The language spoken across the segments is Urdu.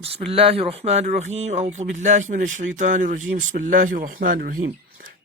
بسم اللہ الرحمن الرحیم اعوذ باللہ من الشیطان الرجیم بسم اللہ الرحمن الرحیم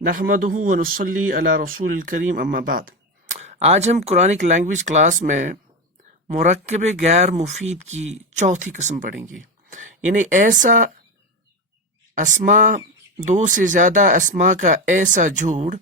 نحمدہ ونصلی علی رسول الکریم اما بعد۔ آج ہم قرآنک لینگویج کلاس میں مرکب غیر مفید کی چوتھی قسم پڑھیں گے، یعنی ایسا اسما، دو سے زیادہ اسما کا ایسا جوڑ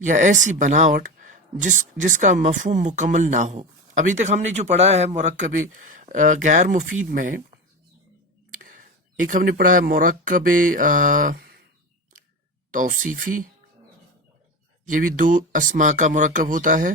یا ایسی بناوٹ جس کا مفہوم مکمل نہ ہو۔ ابھی تک ہم نے جو پڑھا ہے مرکب غیر مفید میں، ایک ہم نے پڑھا ہے مرکب توصیفی، یہ بھی دو اسما کا مرکب ہوتا ہے۔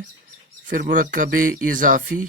پھر مرکب اضافی،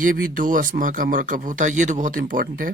یہ بھی دو اسما کا مرکب ہوتا ہے، یہ تو بہت امپورٹنٹ ہے۔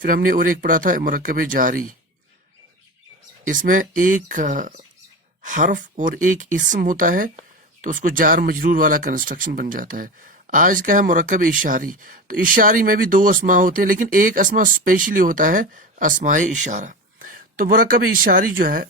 پھر ہم نے اور ایک پڑھا تھا مرکب جاری، اس میں ایک حرف اور ایک اسم ہوتا ہے تو اس کو جار مجرور والا کنسٹرکشن بن جاتا ہے۔ آج کا ہے مرکب اشاری، تو اشاری میں بھی دو اسما ہوتے ہیں لیکن ایک اسما اسپیشلی ہوتا ہے اسماء اشارہ۔ تو مرکب اشاری جو ہے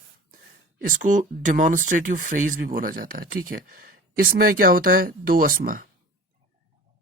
اس کو ڈیمانسٹریٹو فریز بھی بولا جاتا ہے، ٹھیک ہے۔ اس میں کیا ہوتا ہے؟ دو اسما،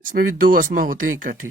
اس میں بھی دو اسما ہوتے ہیں اکٹھے،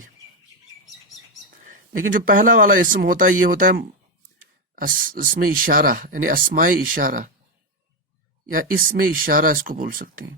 لیکن جو پہلا والا اسم ہوتا ہے یہ ہوتا ہے اسم اشارہ، یعنی اسماء اشارہ یا اسم اشارہ اس کو بول سکتے ہیں۔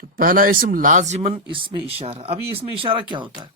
تو پہلا اسم لازماً اسم اشارہ۔ ابھی اسم اشارہ کیا ہوتا ہے؟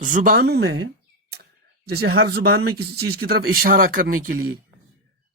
زبانوں میں جیسے ہر زبان میں کسی چیز کی طرف اشارہ کرنے کے لیے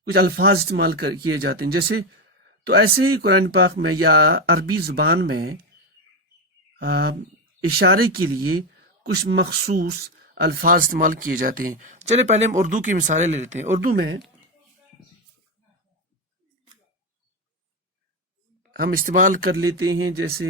کچھ الفاظ استعمال کیے جاتے ہیں، جیسے تو ایسے ہی قرآن پاک میں یا عربی زبان میں اشارے کے لیے کچھ مخصوص الفاظ استعمال کیے جاتے ہیں۔ چلے پہلے ہم اردو کی مثالیں لے لیتے ہیں۔ اردو میں ہم استعمال کر لیتے ہیں جیسے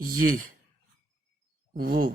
یہ، وہ،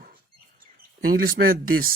انگلش میں دس،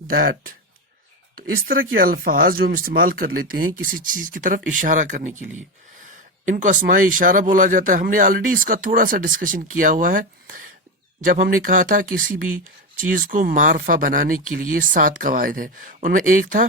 دیٹ۔ تو اس طرح کے الفاظ جو ہم استعمال کر لیتے ہیں کسی چیز کی طرف اشارہ کرنے کے لیے، ان کو اسماء اشارہ بولا جاتا ہے۔ ہم نے آلریڈی اس کا تھوڑا سا ڈسکشن کیا ہوا ہے جب ہم نے کہا تھا کسی بھی چیز کو معرفہ بنانے کے لیے 7 قواعد ہے، ان میں ایک تھا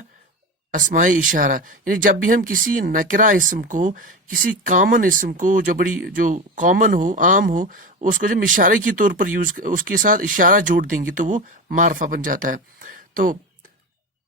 اسماء اشارہ، یعنی جب بھی ہم کسی نکرہ اسم کو، کسی کامن اسم کو جو کامن ہو، عام ہو، اس کو جب اشارے کے طور پر اس کے ساتھ اشارہ جوڑ دیں گے تو وہ معرفہ بن جاتا ہے۔ تو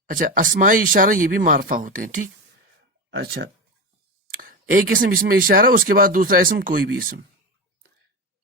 اچھا، اسماء اشارہ یہ بھی معرفہ ہوتے ہیں، ٹھیک۔ اچھا، ایک اسم اشارہ، اس کے بعد دوسرا اسم کوئی بھی اسم۔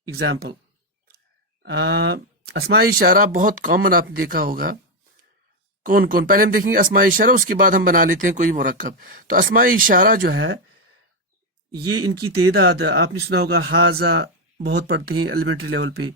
اگزامپل، اسماء اشارہ بہت کامن آپ نے دیکھا ہوگا۔ کون کون؟ پہلے ہم دیکھیں گے اسماء اشارہ، اس کے بعد ہم بنا لیتے ہیں کوئی مرکب۔ تو اسماء اشارہ جو ہے یہ ان کی تعداد آپ نے سنا ہوگا، ہاذا بہت پڑھتے ہیں ایلیمنٹری لیول پہ،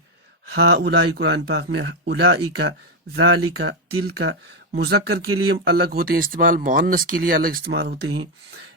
ہا اولائی قرآن پاک میں، اولائی کا، ذالک، تل کا، مذکر کے لیے الگ ہوتے ہیں استعمال، مؤنث کے لیے الگ استعمال ہوتے ہیں۔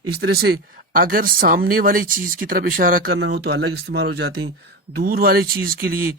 اس طرح سے اگر سامنے والی چیز کی طرف اشارہ کرنا ہو تو الگ استعمال ہو جاتے ہیں، دور والی چیز کے لیے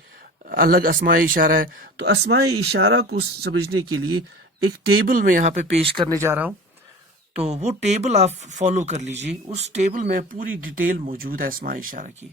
الگ اسماء اشارہ ہے۔ تو اسماء اشارہ کو سمجھنے کے لیے ایک ٹیبل میں یہاں پہ پیش کرنے جا رہا ہوں، تو وہ ٹیبل آپ فالو کر لیجئے۔ اس ٹیبل میں پوری ڈیٹیل موجود ہے اسماء اشارہ کی،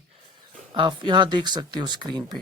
آپ یہاں دیکھ سکتے ہو اسکرین پہ۔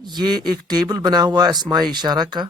یہ ایک ٹیبل بنا ہوا ہے اسماء اشارہ کا،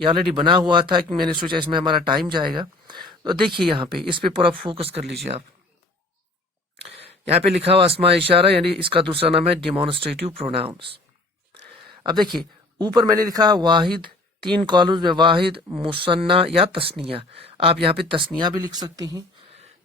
یہ آلریڈی بنا ہوا تھا کہ میں نے سوچا اس میں ہمارا ٹائم جائے گا۔ تو دیکھیے یہاں پہ، اس پہ پورا فوکس کر لیجئے آپ۔ یہاں پہ لکھا ہوا اسماء اشارہ، یعنی اس کا دوسرا نام ہے ڈیمانسٹریٹو پروناؤنس۔ اب دیکھیے اوپر میں نے لکھا واحد، 3 کالمز میں واحد، مثنیٰ یا تثنیہ۔ آپ یہاں پہ تثنیہ بھی لکھ سکتے ہیں،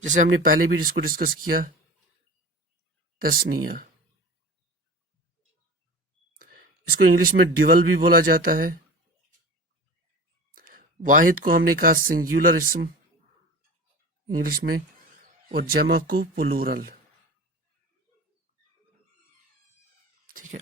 جیسے ہم نے پہلے بھی اس کو ڈسکس کیا، تثنیہ۔ اس کو انگلش میں ڈیول بھی بولا جاتا ہے۔ واحد کو ہم نے کہا سنگیولر اسم انگلش میں، اور جمع کو پلورل، ٹھیک ہے۔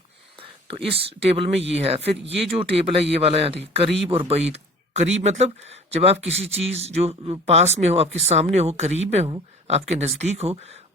تو اس ٹیبل میں یہ ہے۔ پھر یہ جو ٹیبل ہے یہ والا، یہاں دیکھیے قریب اور بعید۔ قریب مطلب جب آپ کسی چیز جو پاس میں ہو، آپ کے سامنے ہو، قریب میں ہو، آپ کے نزدیک ہو،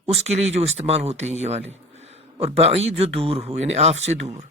اس کے لیے جو استعمال ہوتے ہیں یہ والے، اور بعید جو دور ہو، یعنی آپ سے دور۔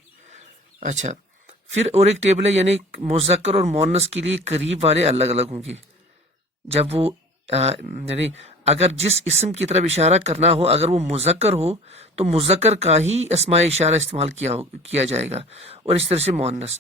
اچھا، پھر اور ایک ٹیبل ہے، یعنی مذکر اور مؤنث کے لیے قریب والے الگ الگ ہوں گے۔ جب وہ یعنی اگر جس اسم کی طرف اشارہ کرنا ہو، اگر وہ مذکر ہو تو مذکر کا ہی اسماء اشارہ استعمال کیا جائے گا، اور اس طرح سے مؤنث۔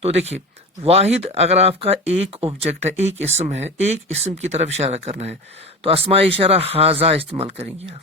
تو دیکھیے واحد، اگر آپ کا ایک آبجیکٹ ہے، ایک اسم ہے، ایک اسم کی طرف اشارہ کرنا ہے تو اسماء اشارہ ہاذا استعمال کریں گے آپ،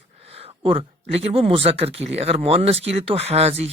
اور لیکن وہ مذکر کے لیے، اگر مؤنث کے لیے تو حاضی،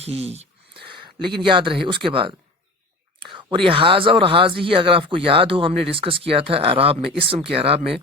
لیکن یاد رہے اس کے بعد. اور یہ حاضہ اور حاضی اگر آپ کو یاد ہو، ہم نے ڈسکس کیا تھا اعراب میں، اسم کے اعراب میں،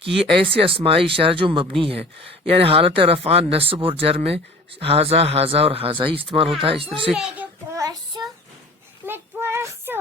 کہ یہ ایسے اسمائی اشارہ جو مبنی ہے، یعنی حالت رفع، نصب اور جر میں حاضہ، حاضہ اور حاضہ ہی استعمال ہوتا ہے.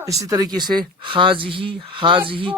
اسی طریقے سے حاضی، حاضی.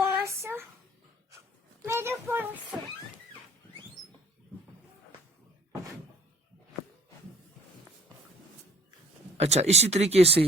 اچھا، اسی طریقے سے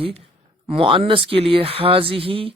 مؤنث کے لیے حاضی،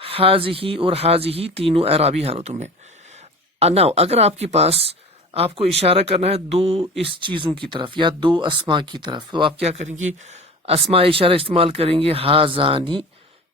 حاضی اور حاضی تینوں اعرابی حالتوں میں. ناؤ اگر آپ کے پاس آپ کو اشارہ کرنا ہے دو اس چیزوں کی طرف یا دو اسما کی طرف، تو آپ کیا کریں گے؟ اسما اشارہ استعمال کریں گے، حاضانی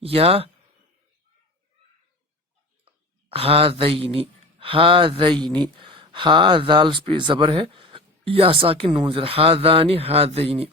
یا حاذینی. حاذینی، ہا ذال پہ زبر ہے، یا ساکن نون زیر، حاذانی، حاذینی.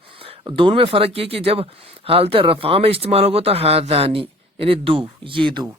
دونوں میں فرق یہ کہ جب حالت رفع میں استعمال ہوگا تو حاذانی یعنی دو، یہ دو.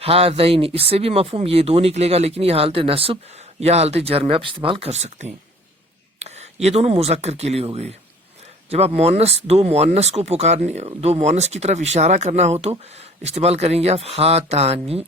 حاذینی اس سے بھی مفہوم یہ دو نکلے گا، لیکن یہ حالت نصب یا حالت جر میں آپ استعمال کر سکتے ہیں. یہ دونوں مذکر کے لیے ہو گئے. جب آپ دو مؤنث کو پکارنے، دو مؤنث کی طرف اشارہ کرنا ہو تو استعمال کریں گے آپ ہاتانی،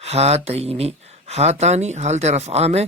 ہاتینی. ہاتانی حالت رفع میں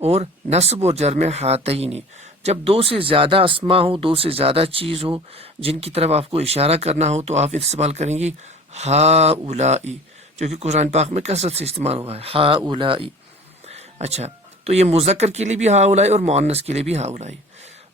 اور نصب اور جر میں ہاتینی. جب دو سے زیادہ اسما ہو، دو سے زیادہ چیز ہو جن کی طرف آپ کو اشارہ کرنا ہو تو آپ استعمال کریں گے ہاؤلائی، جو کہ قرآن پاک میں کثرت سے استعمال ہوا ہے، ہاؤلائی. اچھا، تو یہ مذکر کے لیے بھی ہاؤلائی اور مؤنث کے لیے بھی ہاؤلائی.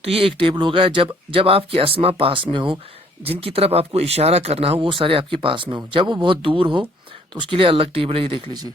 تو یہ ایک ٹیبل ہوگا. جب آپ کے اسما پاس میں ہو، جن کی طرف آپ کو اشارہ کرنا ہو وہ سارے آپ کے پاس میں ہو. جب وہ بہت دور ہو تو اس کے لیے الگ ٹیبل ہے، یہ دیکھ لیجیے.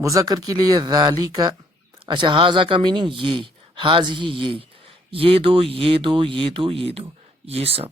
مذکر کے لیے ذالی کا، اچھا حاضہ کا میننگ یہ، حاضی یہ دو، یہ دو، یہ دو، یہ دو، یہ سب.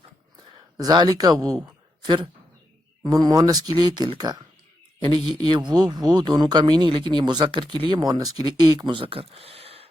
ذالی کا وہ. پھر مؤنث کے لیے تل کا، یعنی یہ وہ دونوں کا میننگ، لیکن یہ مذکر کے لیے، مؤنث کے لیے ایک مذکر.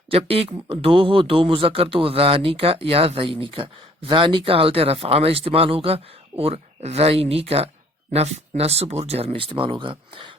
جب ایک دو ہو، دو مذکر، تو ذانی کا یا ذینی کا. ذانی کا حالت رفع میں استعمال ہوگا اور ذینی کا نصب اور جر میں استعمال ہوگا.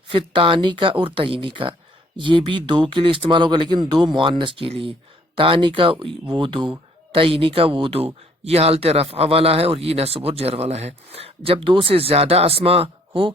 پھر تانی کا اور تینی کا، یہ بھی دو کے لیے استعمال ہوگا لیکن دو مؤنث کے لیے. تانی کا وہ دو، تینی کا وہ دو، یہ حالت رفع والا ہے اور یہ نصب اور جر والا ہے. جب دو سے زیادہ اسما ہو،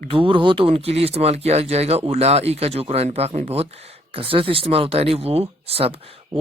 دور ہو، تو ان کے لیے استعمال کیا جائے گا اولائی کا، جو قرآن پاک میں بہت کثرت استعمال ہوتا ہے، یعنی وہ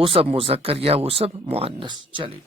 سب مذکر یا وہ سب مؤنث. چلیے،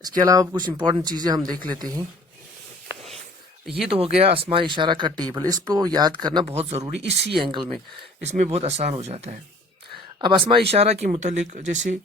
اس کے علاوہ کچھ امپورٹنٹ چیزیں ہم دیکھ لیتے ہیں. یہ تو ہو گیا اسماء اشارہ کا ٹیبل، اس کو یاد کرنا بہت ضروری اسی اینگل میں، اس میں بہت آسان ہو جاتا ہے. اب اسماء اشارہ کے متعلق جیسے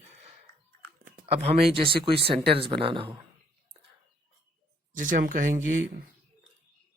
اب ہمیں جیسے کوئی سینٹینس بنانا ہو، جیسے ہم کہیں گے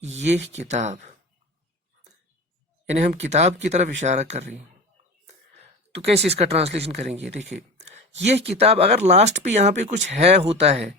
یہ کتاب، یعنی ہم کتاب کی طرف اشارہ کر رہے ہیں، تو کیسے اس کا ٹرانسلیشن کریں گے؟ دیکھیں، یہ کتاب اگر لاسٹ پہ یہاں پہ کچھ ہے ہوتا ہے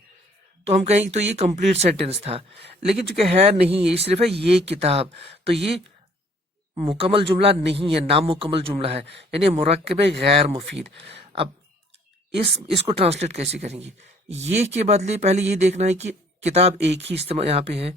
تو ہم کہیں تو یہ کمپلیٹ سینٹینس تھا، لیکن چونکہ ہے نہیں، یہ صرف ہے یہ کتاب، تو یہ مکمل جملہ نہیں ہے، نامکمل جملہ ہے، یعنی مرکب غیر مفید. اب اس کو ٹرانسلیٹ کیسے کریں گے؟ یہ کے بدلے پہلے یہ دیکھنا ہے کہ کتاب ایک ہی استعمال یہاں پہ ہے،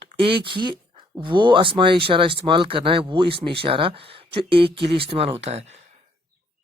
تو ایک ہی وہ اسماء اشارہ استعمال کرنا ہے، وہ اسم اشارہ جو ایک کے لیے استعمال ہوتا ہے،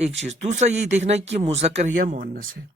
ایک چیز. دوسرا یہ دیکھنا ہے کہ مذکر ہے یا مؤنث ہے.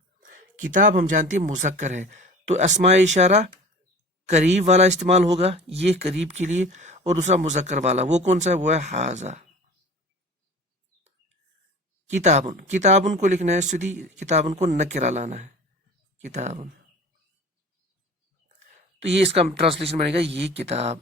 کتاب ہم جانتے ہیں مذکر ہے، تو اسماء اشارہ قریب والا استعمال ہوگا، یہ قریب کے لیے، اور دوسرا مذکر والا، وہ کون سا ہے؟ وہ ہے حاضہ. کتابن، کتابن کو لکھنا ہے سیدھی، کتابن کو نکرہ لانا ہے، کتابن. تو یہ اس کا ٹرانسلیشن بنے گا یہ کتاب.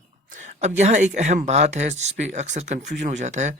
اب یہاں ایک اہم بات ہے جس پہ اکثر کنفیوژن ہو جاتا ہے.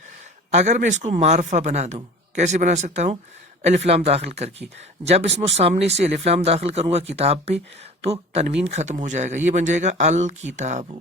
اگر میں اس کو معرفہ بنا دوں، کیسے بنا سکتا ہوں؟ الف لام داخل کر کے. جب اس میں سامنے سے الف لام داخل کروں گا کتاب پہ تو تنوین ختم ہو جائے گا، یہ بن جائے گا الکتاب.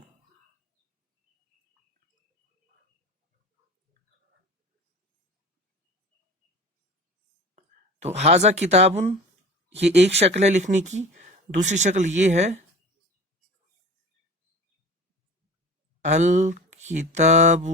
تو حاضہ کتابن یہ ایک شکل ہے لکھنے کی، دوسری شکل یہ ہے الکتاب،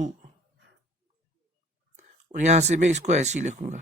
اور یہاں سے میں اس کو ایسے ہی لکھوں گا.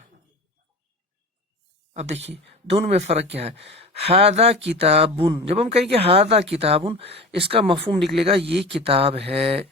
اب دیکھیے دونوں میں فرق کیا ہے. ہاذا کتابن، جب ہم کہیں کہ ہاذا کتابن، اس کا مفہوم نکلے گا یہ کتاب ہے.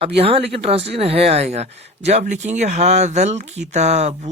اب یہاں لیکن ٹرانسلیشن ہے آئے گا. جب آپ لکھیں گے ہاذل کتاب،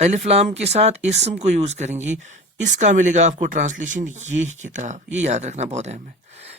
الف لام کے ساتھ اسم کو یوز کریں گے، اس کا ملے گا آپ کو ٹرانسلیشن یہ کتاب. یہ یاد رکھنا بہت اہم ہے.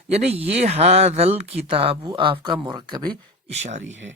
یعنی یہ ہاذل کتاب آپ کا مرکب اشاری ہے.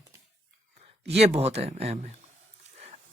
یہ بہت اہم ہے.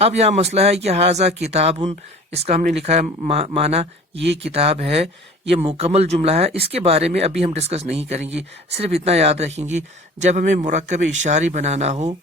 اب یہاں مسئلہ ہے کہ ہاذا کتابن، اس کا ہم نے لکھا ہے معنی یہ کتاب ہے، یہ مکمل جملہ ہے. اس کے بارے میں ابھی ہم ڈسکس نہیں کریں گے، صرف اتنا یاد رکھیں گے جب ہمیں مرکب اشاری بنانا ہو،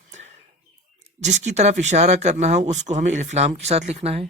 جس کی طرف اشارہ کرنا ہو اس کو ہمیں الف لام کے ساتھ لکھنا ہے.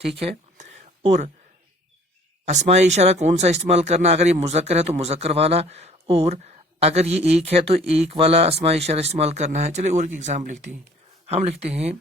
ٹھیک ہے. اور اسماء اشارہ کون سا استعمال کرنا؟ اگر یہ مذکر ہے تو مذکر والا، اور اگر یہ ایک ہے تو ایک والا اسماء اشارہ استعمال کرنا ہے. چلے اور ایک ایگزامپل لکھتے ہیں. ہم لکھتے ہیں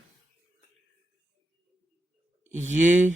یہ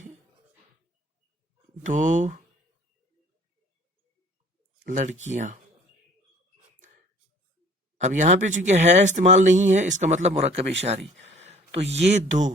دو لڑکیاں. اب یہاں پہ چونکہ ہے استعمال نہیں ہے، اس کا مطلب مرکب اشاری. تو یہ دو،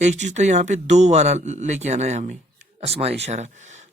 ایک چیز تو یہاں پہ دو والا لے کے آنا ہے ہمیں اسماء اشارہ.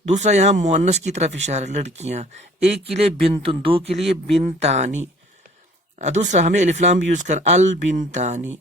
دوسرا یہاں مؤنث کی طرف اشارہ، لڑکیاں. ایک کے لیے بنتن، دو کے لیے بنتانی. دوسرا ہمیں الف لام بھی یوز کر، البنتانی،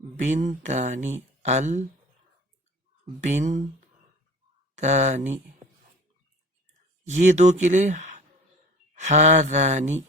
البنتانی، البنتانی. یہ دو کے لیے ہاذانی.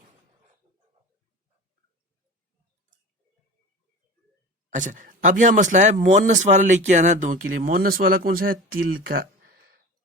اچھا اب یہاں مسئلہ ہے مؤنث والا لے کے آنا دو کے لیے. مؤنث والا کون سا ہے؟ تل کا.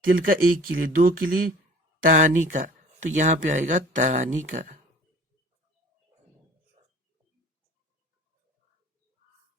تل کا ایک کے لیے، دو کے لیے تانی کا. تو یہاں پہ آئے گا تانی کا.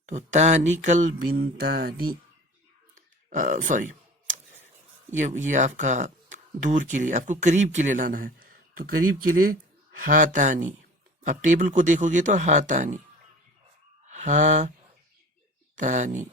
تو تانی کل بنتانی، سوری یہ آپ کا دور کے لیے، آپ کو قریب کے لیے لانا ہے. تو قریب کے لیے ہاتانی. آپ ٹیبل کو دیکھو گے تو ہاتانی، ہاتانی.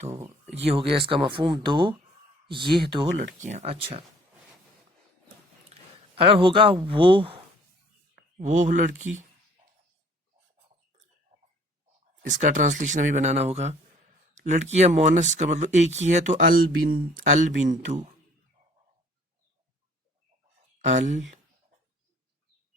تو یہ ہو گیا اس کا مفہوم دو، یہ دو لڑکیاں. اچھا اگر ہوگا وہ لڑکی، اس کا ٹرانسلیشن ابھی بنانا ہوگا. لڑکی یا مونس کا مطلب ایک ہی ہے، تو البنتو،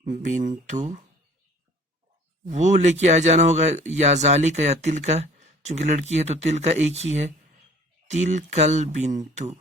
البنتو. وہ لے کے آ جانا ہوگا یا ذالک یا تل کا، چونکہ لڑکی ہے تو تل کا ایک ہی ہے، تل کل بنتو،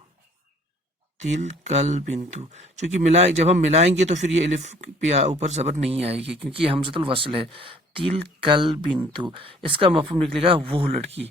تل کل بنتو. چونکہ جب ہم ملائیں گے تو پھر یہ الف پہ اوپر زبر نہیں آئے گی کیونکہ یہ حمزۃ الوصل ہے. تل کل بنتو، اس کا مفہوم نکلے گا وہ لڑکی.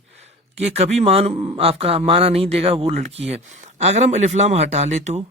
یہ کبھی آپ کا معنی نہیں دے گا وہ لڑکی ہے. اگر ہم الف لام ہٹا لے تو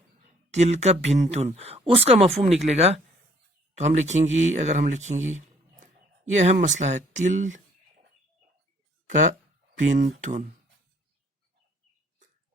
تل کا بنتن، اس کا مفہوم نکلے گا. تو ہم لکھیں گی، اگر ہم لکھیں گی، یہ اہم مسئلہ ہے، تل کا بنتن.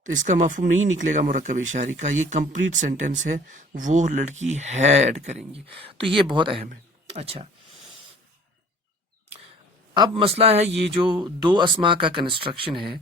تو اس کا مفہوم نہیں نکلے گا مرکب اشاری کا، یہ کمپلیٹ سینٹینس ہے، وہ لڑکی ہے ایڈ کریں گے. تو یہ بہت اہم ہے. اچھا اب مسئلہ ہے یہ جو دو اسماء کا کنسٹرکشن ہے،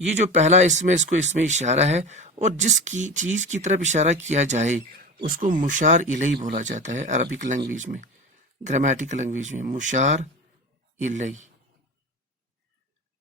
یہ جو پہلا اسم ہے اس کو اسم اشارہ ہے، اور جس کی چیز کی طرف اشارہ کیا جائے اس کو مشار الیہ بولا جاتا ہے عربک لینگویج میں، گرامیٹیکل لینگویج میں. مشار الیہ،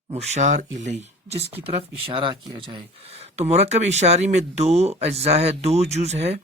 مشار الیہ، جس کی طرف اشارہ کیا جائے. تو مرکب اشاری میں دو اجزاء ہے، دو جز ہے،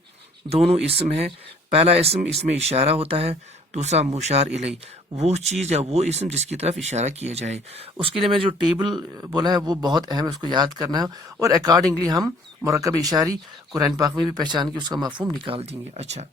دونوں اسم ہے. پہلا اسم اشارہ ہوتا ہے، دوسرا مشار الیہ، وہ چیز یا وہ اسم جس کی طرف اشارہ کیا جائے. اس کے لیے میں جو ٹیبل بولا ہے وہ بہت اہم ہے، اس کو یاد کرنا ہے، اور اکارڈنگلی ہم مرکب اشاری قرآن پاک میں بھی پہچان کے اس کا مفہوم نکال دیں گے. اچھا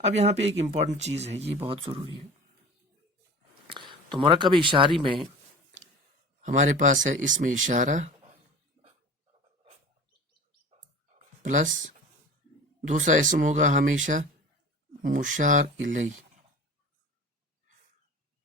اب یہاں پہ ایک امپورٹنٹ چیز ہے، یہ بہت ضروری ہے. تو مرکب اشاری میں ہمارے پاس ہے اسم اشارہ پلس دوسرا اسم ہوگا ہمیشہ مشار الیہ.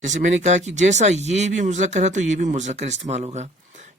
جیسے میں نے کہا کہ جیسا یہ بھی مذکر ہے تو یہ بھی مذکر استعمال ہوگا،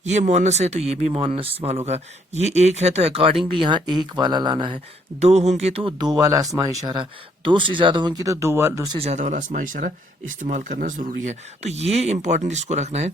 یہ مؤنث ہے تو یہ بھی مؤنث استعمال ہوگا، یہ ایک ہے تو اکارڈنگلی یہاں ایک والا لانا ہے، دو ہوں گے تو دو والا اسماء اشارہ، دو سے زیادہ ہوں گے تو دو سے زیادہ والا اسماء اشارہ استعمال کرنا ضروری ہے. تو یہ امپورٹنٹ اس کو رکھنا ہے،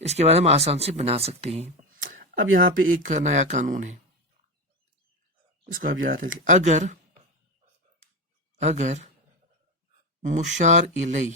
اس کے بعد ہم آسان سے بنا سکتے ہیں. اب یہاں پہ ایک نیا قانون ہے، اس کو اب یاد ہے، اگر مشار الیہ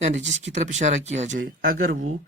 یعنی جس کی طرف اشارہ کیا جائے اگر وہ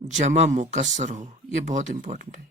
جمع مکسر ہو، یہ بہت امپورٹنٹ ہے.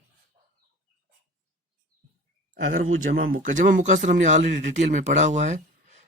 اگر وہ جمع مکسر ہم نے آلریڈی ڈیٹیل میں پڑھا ہوا ہے،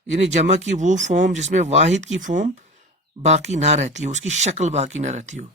یعنی جمع کی وہ فارم جس میں واحد کی فارم باقی نہ رہتی ہو، اس کی شکل باقی نہ رہتی ہو.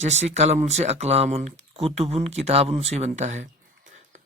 جیسے قلم سے اقلام، کتب کتاب سے بنتا ہے.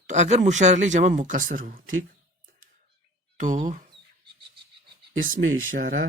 تو اگر مشار الیہ جمع مکسر ہو، ٹھیک، تو اس میں اشارہ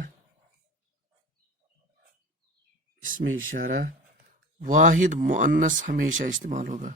واحد مؤنث ہمیشہ استعمال ہوگا،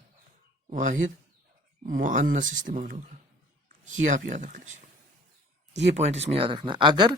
واحد مؤنث استعمال ہوگا. یہ آپ یاد رکھ لیجیے، یہ پوائنٹ اس میں یاد رکھنا. اگر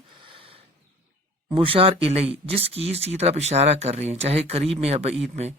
مشار الیہ جس کی طرف اشارہ کر رہے ہیں چاہے قریب میں یا بعید میں،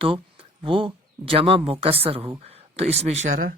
تو وہ جمع مکسر ہو تو اس میں اشارہ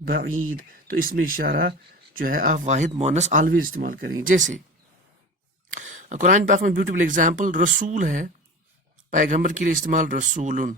بعید، تو اس میں اشارہ جو ہے آپ واحد مؤنث آلویز استعمال کریں. جیسے قرآن پاک میں بیوٹیفل ایگزامپل رسول ہے، پیغمبر کے لیے استعمال رسول.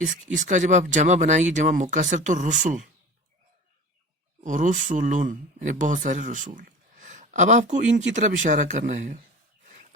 اس کا جب آپ جمع بنائیں گے جمع مکسر تو رسول، یعنی بہت سارے رسول. اب آپ کو ان کی طرف اشارہ کرنا ہے،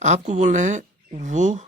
آپ کو بولنا ہے وہ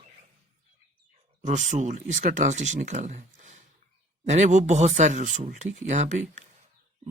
رسول، اس کا ٹرانسلیشن نکالنا ہے، یعنی وہ بہت سارے رسول. ٹھیک، یہاں پہ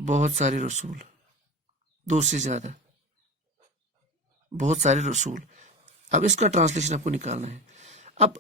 بہت سارے رسول، دو سے زیادہ، بہت سارے رسول. اب اس کا ٹرانسلیشن آپ کو نکالنا ہے. اب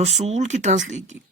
رسول کی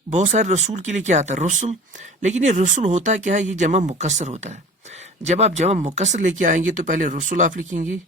بہت سارے رسول کے لیے کیا آتا ہے؟ رسول. لیکن یہ رسول ہوتا کیا ہے؟ یہ جمع مکسر ہوتا ہے. جب آپ جمع مکسر لے کے آئیں گے تو پہلے رسول آپ لکھیں گے،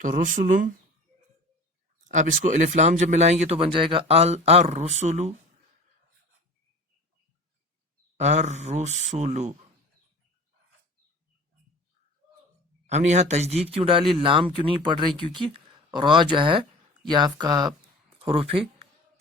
تو رسول. اب اس کو الف لام جب ملائیں گے تو بن جائے گا الرسول. ہم نے یہاں تجدید کیوں ڈالی، لام کیوں نہیں پڑھ رہے؟ کیونکہ را جو ہے یہ آپ کا حروف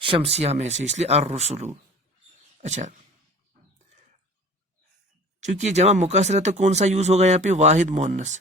شمسیہ میں سے، اس لیے الرسول. اچھا، چونکہ یہ جمع مکسر ہے تو کون سا یوز ہوگا یہاں پہ؟ واحد مؤنث.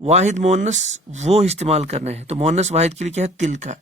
واحد مؤنث وہ استعمال کرنا ہے، تو مؤنث واحد کے لیے کیا ہے؟ تل کا.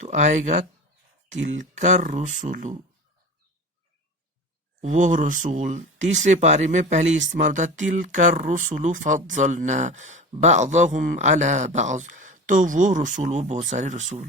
تو آئے گا تل کا رسول، وہ رسول. تیسرے پارے میں پہلے استعمال ہوتا ہے تل کا رسول فضلنا بعضهم علی بعض، تو وہ رسول، وہ بہت سارے رسول.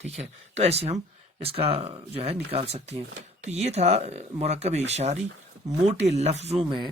ٹھیک ہے، تو ایسے ہم اس کا جو ہے نکال سکتے ہیں. تو یہ تھا مرکب اشاری، موٹے لفظوں میں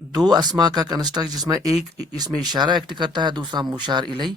دو اسما کا کنسٹرکٹ، جس میں ایک اس میں اشارہ ایکٹ کرتا ہے، دوسرا مشار الیہ.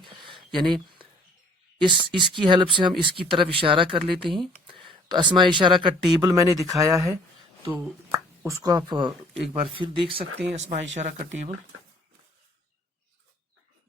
یعنی اس کی ہیلپ سے ہم اس کی طرف اشارہ کر لیتے ہیں. تو اسماء اشارہ کا ٹیبل میں نے دکھایا ہے، تو اس کو آپ ایک بار پھر دیکھ سکتے ہیں. اسماء اشارہ کا ٹیبل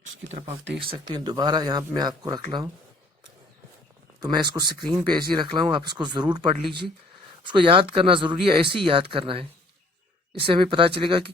اس کی طرف آپ دیکھ سکتے ہیں. دوبارہ یہاں پہ میں آپ کو رکھ رہا ہوں، تو میں اس کو اسکرین پہ ایسے ہی رکھ رہا ہوں، آپ اس کو ضرور پڑھ لیجیے. اس کو یاد کرنا ضروری ہے، ایسے ہی یاد کرنا ہے. اس سے ہمیں پتہ چلے گا کہ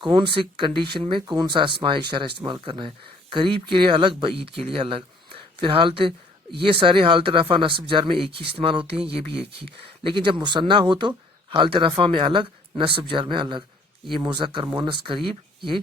کون سی کنڈیشن میں کون سا اسماء اشارہ استعمال کرنا ہے. قریب کے لیے الگ، بعید کے لیے الگ. پھر حالت، یہ سارے حالت رفع نصب جر میں ایک ہی استعمال ہوتے ہیں، یہ بھی ایک ہی. لیکن جب مثنیٰ ہو تو حالت رفع میں الگ، نصب جر میں الگ. یہ مذکر مؤنث قریب، یہ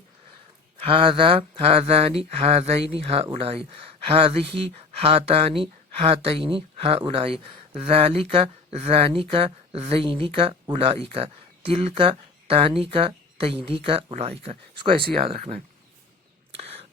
ھذا ھذان ھذین ھؤلاء، ھذہ ھاتان ھاتین ھؤلاء، ذالک ذانک ذینک اولئک، تلک تانک تینک اولئک. اس کو ایسے یاد رکھنا ہے.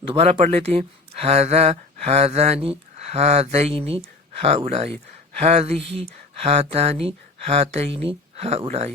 دوبارہ پڑھ لیتے ہیں. ھذا ھذان ھذین ھؤلاء، ھذہ ھاتان ھاتین ھؤلاء،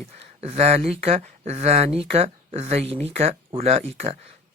ذالک ذانک ذینک اولئک،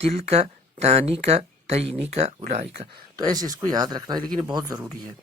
تلک تانک تینک اولئک. تو ایسے اس کو یاد رکھنا ہے، لیکن یہ بہت ضروری ہے.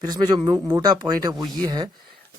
پھر اس میں جو موٹا پوائنٹ ہے وہ یہ ہے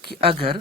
کہ اگر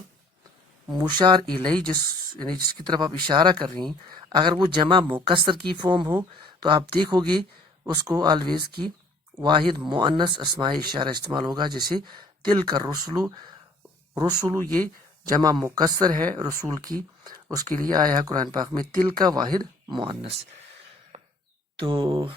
مشار الیہ یعنی جس کی طرف آپ اشارہ کر رہی ہیں، اگر وہ جمع مکسر کی فارم ہو تو آپ دیکھو گے اس کو آلویز کی واحد مؤنث اسماء اشارہ استعمال ہوگا. جیسے تل کا رسول، رسول یہ جمع مکسر ہے رسول کی، اس کے لیے آیا ہے قرآن پاک میں تل کا واحد مؤنث. تو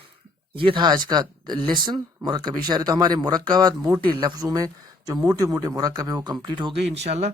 یہ تھا آج کا لیسن مرکب اشارے. تو ہمارے مرکبات موٹے لفظوں میں جو موٹے موٹے مرکب ہے وہ کمپلیٹ ہو گئی انشاءاللہ.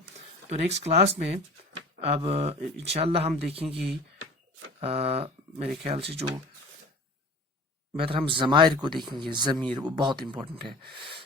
تو نیکسٹ کلاس میں اب انشاءاللہ ہم دیکھیں گے میرے خیال سے جو بہتر ہم ضمائر کو دیکھیں گے. ضمیر وہ بہت امپورٹنٹ ہے.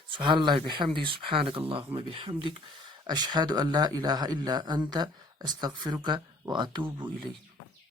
سبحان اللہ بحمدہ، سبحانک اللہم بحمدک، اشہد ان لا الہ الا انت، استغفرک واتوب الیک.